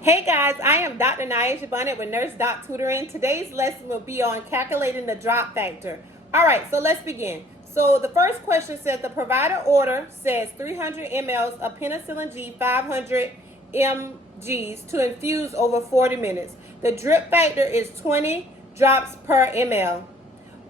Hey guys, I am Dr. Nyasha Bonnet with Nurse Doc Tutoring. Today's lesson will be on calculating the drop factor. All right, so let's begin. So the first question says the provider order says 300 mLs of penicillin G, 500 mGs to infuse over 40 minutes. The drip factor is 20 drops per ml.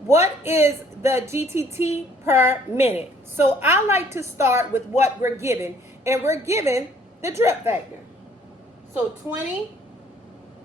What is the GTT per minute? So I like to start with what we're given, and we're given the drip factor. So 20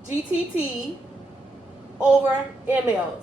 GTT over mLs.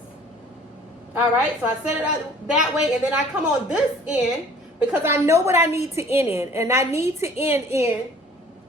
All right, so I set it up that way, and then I come on this end because I know what I need to end in, and I need to end in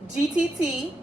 GTT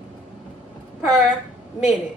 per minute.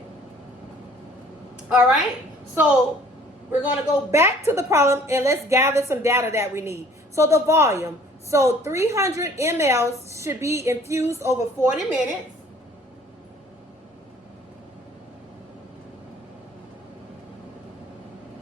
All right, so we're going to go back to the problem, and let's gather some data that we need. So the volume. So 300 mLs should be infused over 40 minutes.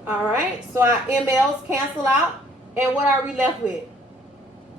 All right, so our mLs cancel out, and what are we left with?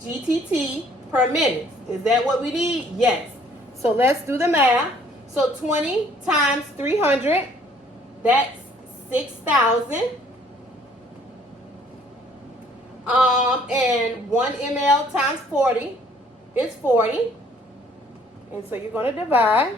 GTT per minute. Is that what we need? Yes. So let's do the math. So 20 times 300, that's 6,000. And 1 ml times 40 is 40. And so you're going to divide.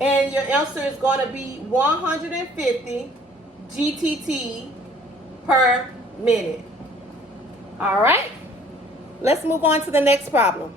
And your answer is going to be 150 GTT per minute. All right. Let's move on to the next problem.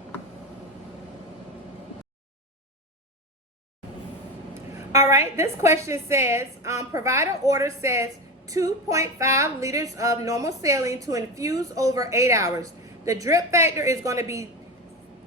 All right. This question says, provider order says 2.5 liters of normal saline to infuse over 8 hours. The drip factor is going to be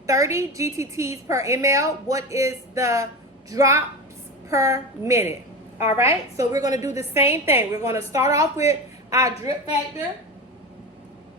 30 GTTs per ml. What is the drops per minute? All right, so we're going to do the same thing. We're going to start off with our drip factor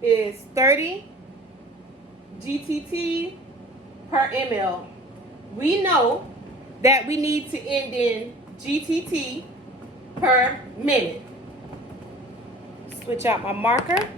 is 30 GTT per ml. We know that we need to end in GTT per minute. Switch out my marker.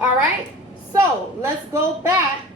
All right, so let's go back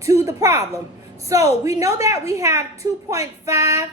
to the problem. So we know that we have 2.5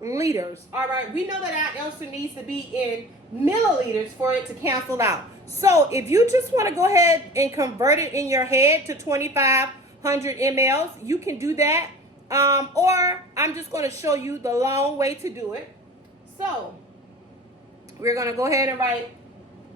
liters. All right, we know that our answer needs to be in milliliters for it to cancel out. So if you just want to go ahead and convert it in your head to 2,500 mLs, you can do that. Or I'm just going to show you the long way to do it. So we're going to go ahead and write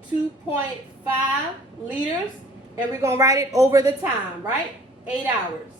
2.5 liters, and we're going to write it over the time, right? 8 hours.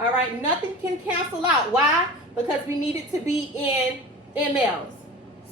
All right, nothing can cancel out. Why? Because we need it to be in mLs.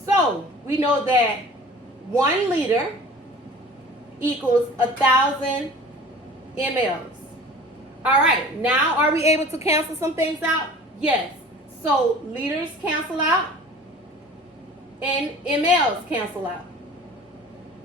So we know that 1 liter equals 1,000 mLs. All right, now are we able to cancel some things out? Yes. So liters cancel out and mLs cancel out.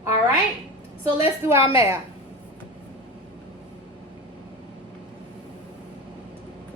All right, so let's do our math.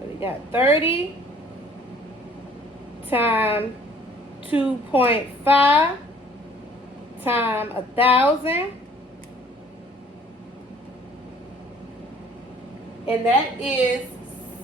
We got 30 times 2.5 times 1,000. And that is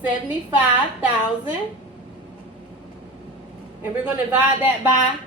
75,000. And we're going to divide that by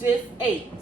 just 8.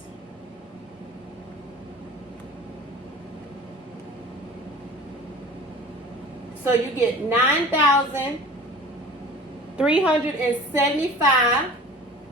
So you get 9,375.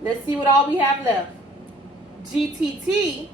Let's see what all we have left. GTT.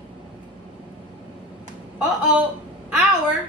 Hour.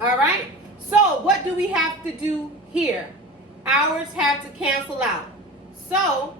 All right. So what do we have to do here? Hours have to cancel out. So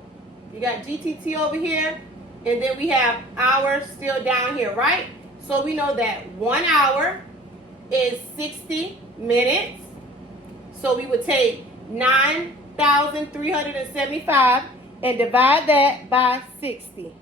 you got GTT over here, and then we have hours still down here, right? So we know that 1 hour is 60 minutes. So we would take 9,375 and divide that by 60.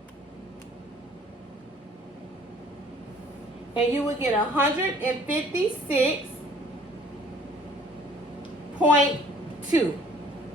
And you would get 156.2.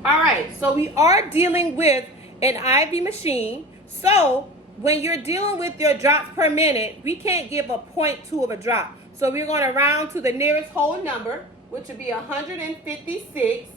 All right, so we are dealing with an IV machine. So when you're dealing with your drops per minute, we can't give a 0.2 of a drop. So we're going to round to the nearest whole number, which would be 156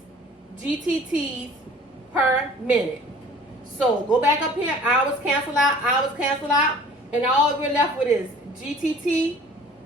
GTTs per minute. So go back up here, hours cancel out, and all we're left with is GTT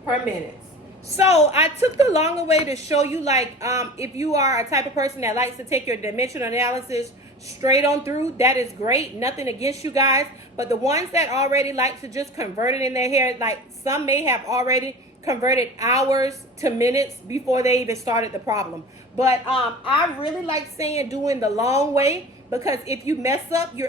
per minute. So I took the longer way to show you, like, if you are a type of person that likes to take your dimensional analysis straight on through, that is great. Nothing against you guys. But the ones that already like to just convert it in their head, like some may have already converted hours to minutes before they even started the problem. But I really like saying doing the long way, because if you mess up, you're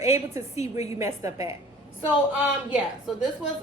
able to see where you messed up at. So yeah, so this was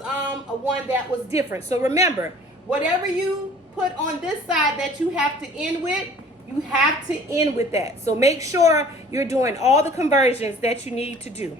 a one that was different. So remember, whatever you put on this side that you have to end with, you have to end with that. So make sure you're doing all the conversions that you need to do.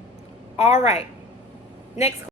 All right. Next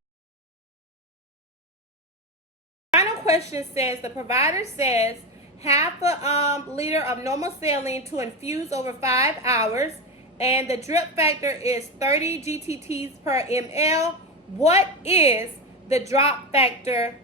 final question says, the provider says half a liter of normal saline to infuse over 5 hours, and the drip factor is 30 GTTs per ml. What is the drop factor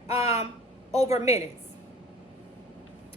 over minutes?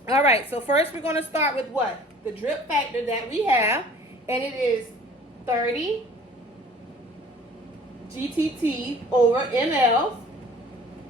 All right, so first we're going to start with what? The drip factor that we have, and it is 30 GTT over ml.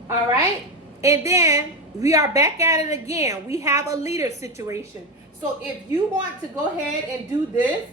All right, and then we are back at it again. We have a liter situation. So if you want to go ahead and do this,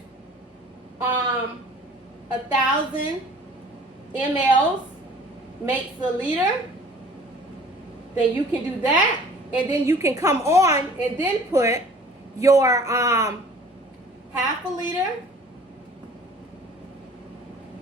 1,000 mLs makes a liter, then you can do that. And then you can come on and then put your half a liter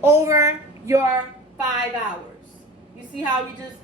over your 5 hours. You see how you just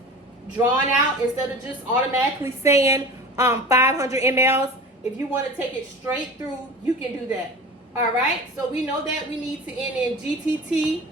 drawn out instead of just automatically saying 500 mLs. If you want to take it straight through, you can do that. All right, so we know that we need to end in GTT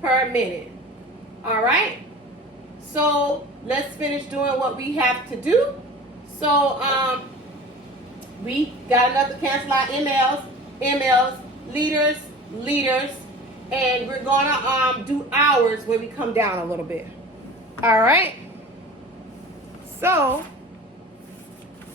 per minute. All right, so let's finish doing what we have to do. So we got enough to cancel out mLs, liters, and we're gonna do hours when we come down a little bit. All right, so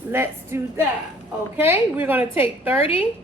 let's do that. Okay, we're gonna take 30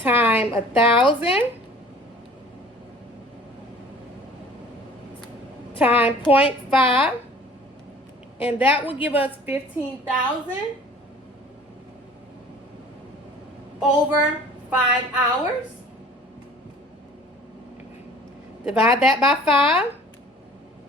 times 1,000 times 0.5, and that will give us 15,000 over 5 hours. Divide that by 5,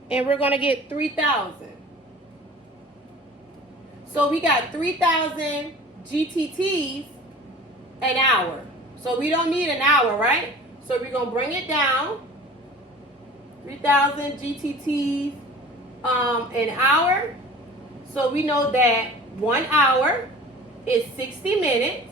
and we're going to get 3,000. So we got 3,000 GTTs an hour. So we don't need an hour, right? So we're going to bring it down. 3,000 GTTs an hour. So we know that 1 hour is 60 minutes.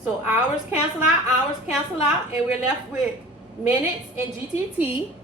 So hours cancel out, and we're left with minutes and GTT.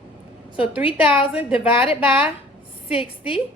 So 3,000 divided by 60.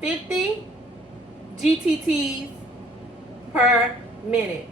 50 GTTs per minute.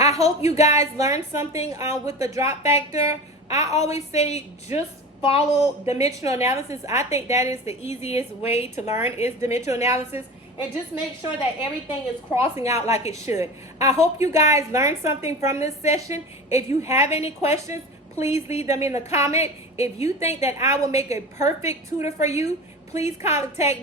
I hope you guys learned something with the drop factor. I always say just follow dimensional analysis. I think that is the easiest way to learn is dimensional analysis. And just make sure that everything is crossing out like it should. I hope you guys learned something from this session. If you have any questions, please leave them in the comment. If you think that I will make a perfect tutor for you, please contact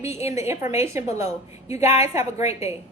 me in the information below. You guys have a great day.